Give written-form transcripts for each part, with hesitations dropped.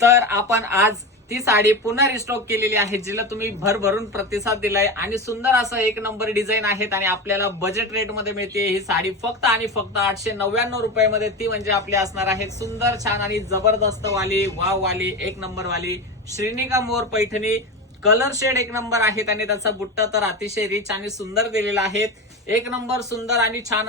तर आपण आज ती साडी पुन्हा रिस्टॉक केलेली आहे, जिला तुम्ही भरभरून प्रतिसाद दिलाय आणि सुंदर असं एक नंबर डिझाईन आहेत आणि आपल्याला बजेट रेट मध्ये मिळते ही साडी फक्त आणि फक्त 899 रुपयामध्ये. ती म्हणजे आपली असणार आहे सुंदर छान आणि जबरदस्त वाली वाव वाली एक नंबर वाली श्रीनिका मोर पैठणी. कलर शेड एक नंबर आहेत आणि त्याचा बुट्टा तर अतिशय रिच आणि सुंदर दिलेला आहे. एक नंबर सुंदर आणि छान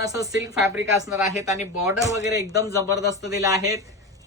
असं सिल्क फॅब्रिक असणार आहेत आणि बॉर्डर वगैरे एकदम जबरदस्त दिला आहेत.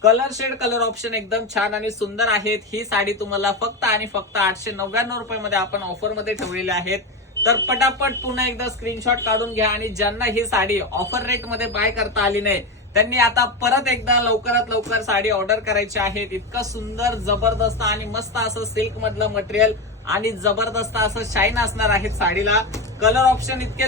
कलर शेड कलर ऑप्शन एकदम छान आणि सुंदर आहेत. ही साडी तुम्हाला फक्त आणि फक्त 899 रुपयामध्ये आपण ऑफर मध्ये ठेवलेली आहेत. तर पटापट पुन्हा एकदा स्क्रीनशॉट काढून घ्या आणि ज्यांना ही साडी ऑफर रेट मध्ये बाय करता आली नाही त्यांनी आता परत एकदा लवकरात लवकर साडी ऑर्डर करायची आहे. इतकं सुंदर जबरदस्त आणि मस्त असं सिल्क मधलं मटेरियल आणि जबरदस्त असं शाईन असणार आहे साडीला. कलर ऑप्शन इतके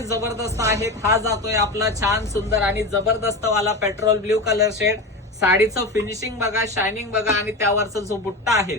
जबरदस्त आहेत. हा जातोय आपला छान सुंदर आणि जबरदस्त वाला पेट्रोल ब्ल्यू कलर शेड. साडीचं फिनिशिंग बघा, शायनिंग बघा आणि त्यावरचा जो बुट्टा आहे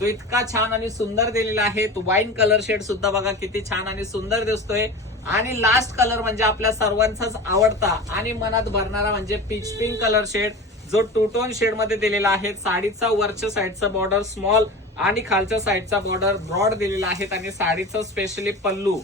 तो इतका छान आणि सुंदर दिलेला आहे. वाईन कलर शेड सुद्धा बघा किती छान आणि सुंदर दिसतोय. आणि लास्ट कलर म्हणजे आपल्या सर्वांचाच आवडता आणि मनात भरणारा म्हणजे पीच पिंक कलर शेड, जो टू टोन शेड मध्ये दिलेला आहे. साडीचा वरच्या साईडचा बॉर्डर स्मॉल आणि खालच्या साईडचा बॉर्डर ब्रॉड दिलेला आहे आणि साडीचं स्पेशली पल्लू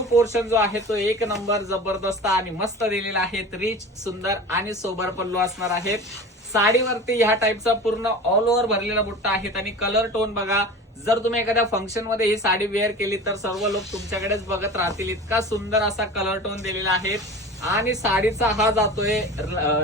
पोर्शन जो आहे तो एक नंबर जबरदस्त आणि मस्त दिलेला आहे. रिच सुंदर आणि सोबर पल्लू असणार आहेत. साडीवरती ह्या टाईपचा पूर्ण ऑल ओव्हर भरलेला बुट्टा आहेत आणि कलर टोन बघा. जर तुम्ही एखाद्या फंक्शन मध्ये ही साडी वेअर केली तर सर्व लोक तुमच्याकडेच बघत राहतील. इतका सुंदर असा कलर टोन दिलेला आहे. आणि साडीचा हा जातोय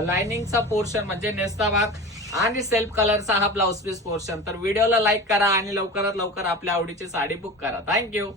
लाइनिंगचा पोर्शन म्हणजे नेस्ता भाग आणि सेल्फ कलरचा हा ब्लाउज पीस पोर्शन. तर व्हिडिओला लाईक करा आणि लवकरात लवकर आपल्या आवडीची साडी बुक करा. थँक्यू.